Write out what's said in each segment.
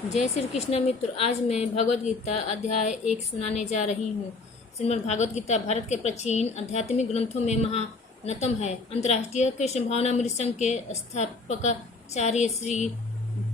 जय श्री कृष्ण मित्र। आज मैं भगवद गीता अध्याय 1 सुनाने जा रही हूँ। श्रीमद् भागवत गीता भारत के प्राचीन आध्यात्मिक ग्रंथों में महानतम है। अंतर्राष्ट्रीय कृष्ण भावनामृत संघ के स्थापकाचार्य श्री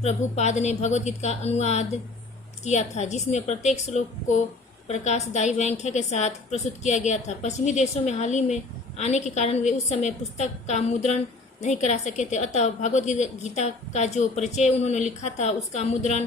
प्रभुपाद ने भगवद गीता का अनुवाद किया था, जिसमें प्रत्येक श्लोक को प्रकाशदायी व्याख्या के साथ प्रस्तुत किया गया था। पश्चिमी देशों में हाल ही में आने के कारण वे उस समय पुस्तक का मुद्रण नहीं करा सके थे, अतः भगवद गीता का जो परिचय उन्होंने लिखा था उसका मुद्रण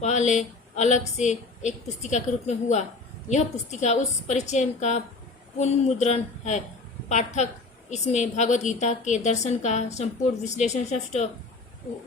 पहले अलग से एक पुस्तिका के रूप में हुआ। यह पुस्तिका उस परिचय का पुनर्मुद्रण है। पाठक इसमें भगवद गीता के दर्शन का संपूर्ण विश्लेषण स्पष्ट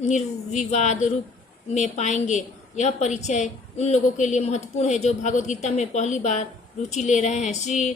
निर्विवाद रूप में पाएंगे। यह परिचय उन लोगों के लिए महत्वपूर्ण है जो भगवद गीता में पहली बार रुचि ले रहे हैं। श्री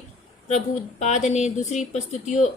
प्रभुपाद ने दूसरी प्रस्तुतियों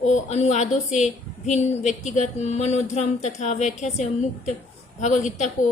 और अनुवादों से भिन्न व्यक्तिगत मनोधर्म तथा व्याख्या से मुक्त भगवद गीता को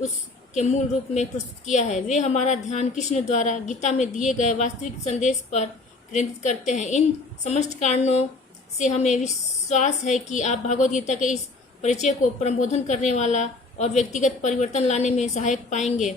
उसके मूल रूप में प्रस्तुत किया है। वे हमारा ध्यान कृष्ण द्वारा गीता में दिए गए वास्तविक संदेश पर केंद्रित करते हैं। इन समस्त कारणों से हमें विश्वास है कि आप भगवद गीता के इस परिचय को प्रबोधन करने वाला और व्यक्तिगत परिवर्तन लाने में सहायक पाएंगे।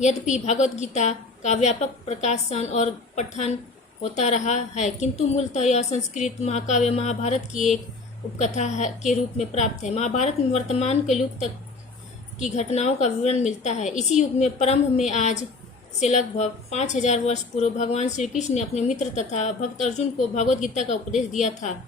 यद्यपि भगवद गीता का व्यापक प्रकाशन और पठन होता रहा है, किंतु मूलतः यह संस्कृत महाकाव्य महाभारत की एक उपकथा के रूप में प्राप्त है। महाभारत में वर्तमान कलयुग तक की घटनाओं का विवरण मिलता है। इसी युग में प्रारंभ में आज से लगभग 5000 वर्ष पूर्व भगवान श्री कृष्ण ने अपने मित्र तथा भक्त अर्जुन को भगवद गीता का उपदेश दिया था।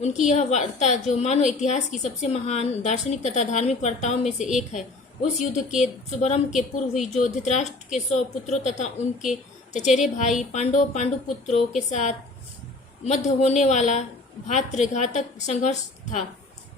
उनकी यह वार्ता, जो मानव इतिहास की सबसे महान दार्शनिक तथा धार्मिक वार्ताओं में से एक है, उस युद्ध के शुभारंभ के पूर्व हुई, जो धृतराष्ट्र के 100 पुत्रों तथा उनके चचेरे भाई पांडुपुत्रों के साथ मध्य होने वाला भातृघातक संघर्ष था।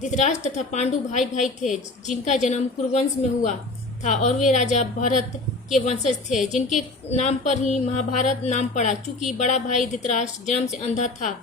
धृतराष्ट्र तथा पांडु भाई भाई थे, जिनका जन्म कुरुवंश में हुआ था और वे राजा भरत के वंशज थे, जिनके नाम पर ही महाभारत नाम पड़ा। चूंकि बड़ा भाई धृतराष्ट्र जन्म से अंधा था,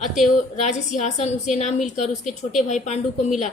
अतएव राज सिंहासन उसे न मिलकर उसके छोटे भाई पांडु को मिला।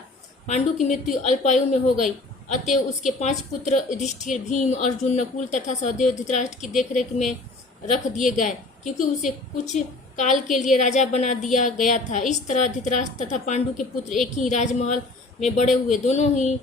पांडु की मृत्यु अल्पायु में हो गई, अतएव उसके 5 पुत्र युधिष्ठिर, भीम, अर्जुन, नकुल तथा सहदेव धृतराष्ट्र की देखरेख में रख दिए गए, क्योंकि उसे कुछ काल के लिए राजा बना दिया गया था। इस तरह धृतराष्ट्र तथा पांडु के पुत्र एक ही राजमहल में बड़े हुए। दोनों ही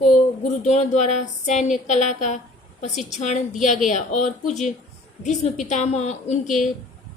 को गुरु द्रोण द्वारा सैन्य कला का प्रशिक्षण दिया गया और पूज्य भीष्म पितामह उनके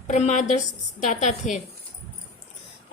परमादर्शदाता थे।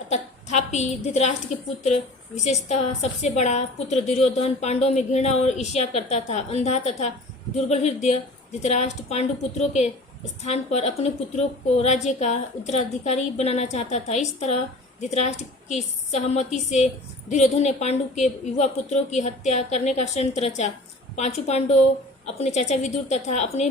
तथापि धृतराष्ट्र के पुत्र, विशेषतः सबसे बड़ा पुत्र दुर्योधन, पांडवों में घृणा और ईर्ष्या करता था। अंधा तथा दुर्बल हृदय धृतराष्ट्र पांडु पुत्रों के स्थान पर अपने पुत्रों को राज्य का उत्तराधिकारी बनाना चाहता था। इस तरह धृतराष्ट्र की सहमति से दुर्योधन ने पांडु के युवा पुत्रों की हत्या करने का षड्यंत्र रचा। 5 पांडव अपने चाचा विदुर तथा अपने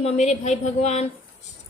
ममेरे भाई भगवान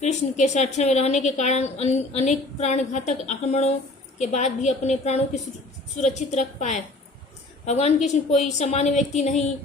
कृष्ण के संरक्षण में रहने के कारण अनेक प्राणघातक आक्रमणों के बाद भी अपने प्राणों की सुरक्षित रख पाए। भगवान कृष्ण कोई सामान्य व्यक्ति नहीं,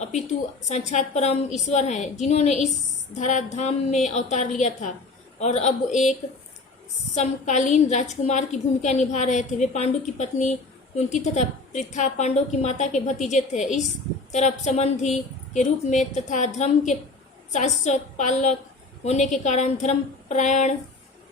अपितु साक्षात परम ईश्वर हैं, जिन्होंने इस धराधाम में अवतार लिया था और अब एक समकालीन राजकुमार की भूमिका निभा रहे थे। वे पांडु की पत्नी कुंती तथा पृथा पांडव की माता के भतीजे थे। इस तरफ संबंधी के रूप में तथा धर्म के शाश्वत पालक होने के कारण धर्मपरायण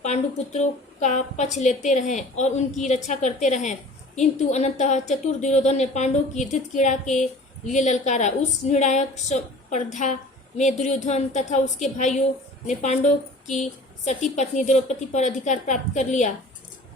पांडु पुत्रों का पक्ष लेते रहे और उनकी रक्षा करते रहे, किंतु अनंतः चतुर दुर्योधन ने पांडवों की धृतक्रीड़ा के लिए ललकारा। उस निर्णायक स्पर्धा में दुर्योधन तथा उसके भाइयों ने पांडवों की सती पत्नी द्रौपदी पर अधिकार प्राप्त कर लिया।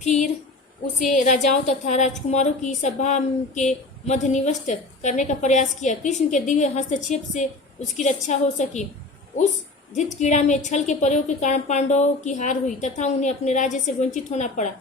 फिर उसे राजाओं तथा राजकुमारों की सभा के मध्य निविष्ट करने का प्रयास किया। कृष्ण के दिव्य हस्तक्षेप से उसकी रक्षा हो सकी। उस धृतक्रीड़ा में छल के प्रयोग के कारण पांडवों की हार हुई तथा उन्हें अपने राज्य से वंचित होना पड़ा।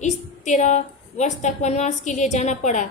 इस 13 वर्ष तक वनवास के लिए जाना पड़ा।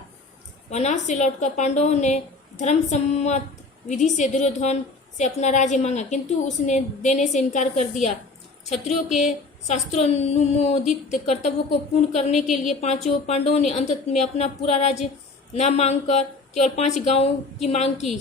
वनवास से लौटकर पांडवों ने धर्मसम्मत विधि से दुर्योधन से अपना राज्य मांगा, किंतु उसने देने से इनकार कर दिया। क्षत्रियों के शास्त्रोनुमोदित कर्तव्यों को पूर्ण करने के लिए 5 पांडवों ने अंत में अपना पूरा राज्य न मांगकर केवल 5 गांवों की मांग की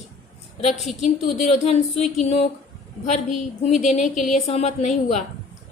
रखी, किंतु दुर्योधन सुई की नोक भर भी भूमि देने के लिए सहमत नहीं हुआ।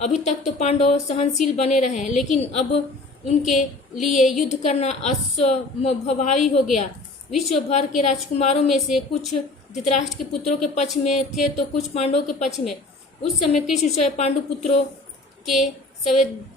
अभी तक तो पांडव सहनशील बने रहे, लेकिन अब उनके लिए युद्ध करना अस्वाभावी हो गया। विश्व भर के राजकुमारों में से कुछ धृतराष्ट्र के पुत्रों के पक्ष में थे तो कुछ पांडवों के पक्ष में। उस समय कृष्ण स्वयं पांडु पुत्रों के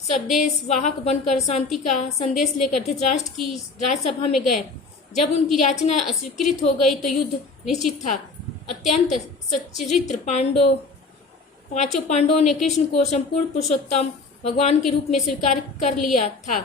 संदेश वाहक बनकर शांति का संदेश लेकर धृतराष्ट्र की राजसभा में गए। जब उनकी याचना अस्वीकृत हो गई तो युद्ध निश्चित था। अत्यंत सच्चरित्र पांचों पांडवों ने कृष्ण को संपूर्ण पुरुषोत्तम भगवान के रूप में स्वीकार कर लिया था,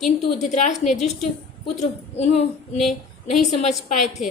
किंतु धृतराष्ट्र ने दुष्ट पुत्र उन्होंने नहीं समझ पाए थे।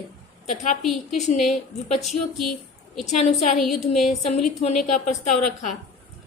तथापि कृष्ण ने विपक्षियों की इच्छानुसार ही युद्ध में सम्मिलित होने का प्रस्ताव रखा।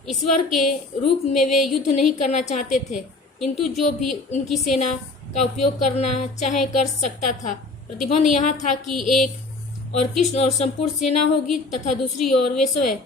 ईश्वर के रूप में वे युद्ध नहीं करना चाहते थे, किंतु जो भी उनकी सेना का उपयोग करना चाहे कर सकता था। प्रतिबंध यहाँ था कि एक और कृष्ण और संपूर्ण सेना होगी तथा दूसरी ओर वे स्वयं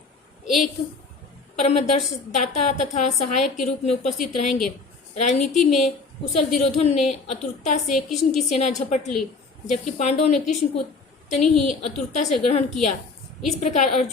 एक परमदर्शदाता तथा सहायक के रूप में उपस्थित रहेंगे। राजनीति में कुशल दुर्योधन ने आतुरता से कृष्ण की सेना झपट ली, जबकि पांडवों ने कृष्ण को उतनी ही आतुरता से ग्रहण किया। इस प्रकार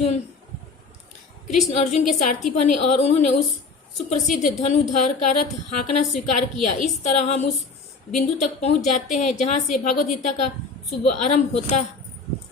कृष्ण अर्जुन के सारथी बने और उन्होंने उस सुप्रसिद्ध धनुधर का रथ हाँकना स्वीकार किया। इस तरह हम उस बिंदु तक पहुंच जाते हैं जहां से भगवद गीता का शुभ आरंभ होता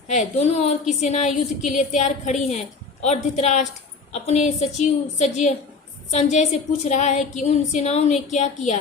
है। दोनों ओर की सेना युद्ध के लिए तैयार खड़ी हैं और धृतराष्ट्र अपने सचिव संजय से पूछ रहा है कि उन सेनाओं ने क्या किया।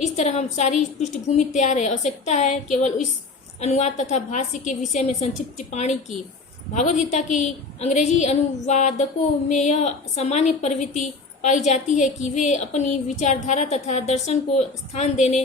इस तरह हम सारी पृष्ठभूमि तैयार है। आवश्यकता है केवल इस अनुवाद तथा भाष्य के विषय में संक्षिप्त टिप्पणी की। भगवद गीता की अंग्रेजी अनुवादकों में यह सामान्य प्रवृत्ति पाई जाती है कि वे अपनी विचारधारा तथा दर्शन को स्थान देने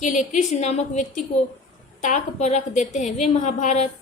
के लिए कृष्ण नामक व्यक्ति को ताक पर रख देते हैं। वे महाभारत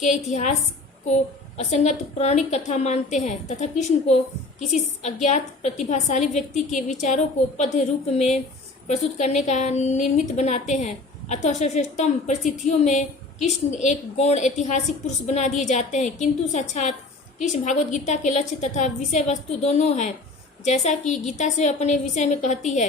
के इतिहास को असंगत पौराणिक कथा मानते हैं तथा कृष्ण को किसी अज्ञात प्रतिभाशाली व्यक्ति के विचारों को पद्य रूप में प्रस्तुत करने का निमित्त बनाते हैं। अथवा सर्वश्रेष्ठतम परिस्थितियों में कृष्ण एक गौण ऐतिहासिक पुरुष बना दिए जाते हैं, किंतु साक्षात कृष्ण भागवत गीता के लक्ष्य तथा विषय वस्तु दोनों हैं, जैसा कि गीता से अपने विषय में कहती है।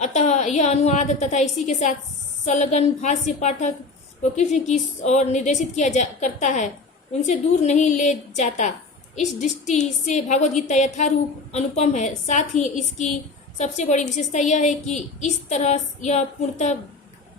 अतः यह अनुवाद तथा इसी के साथ संलग्न भाष्य पाठक को कृष्ण की ओर निर्देशित करता है, उनसे दूर नहीं ले जाता। इस दृष्टि से भागवत गीता यथारूप अनुपम है। साथ ही इसकी सबसे बड़ी विशेषता यह है कि इस तरह यह पूर्णतः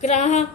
ग्राह्य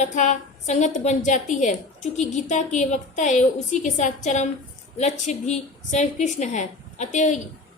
तथा संगत बन जाती है। चूँकि गीता के वक्ता एवं उसी के साथ चरम लक्ष्य भी स्वयं कृष्ण है, अतः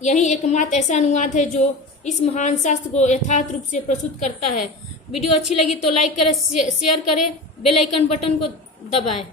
यही एकमात्र ऐसा अनुवाद है जो इस महान शास्त्र को यथार्थ रूप से प्रस्तुत करता है। वीडियो अच्छी लगी तो लाइक करें, शेयर करें, बेल आइकन बटन को दबाएं।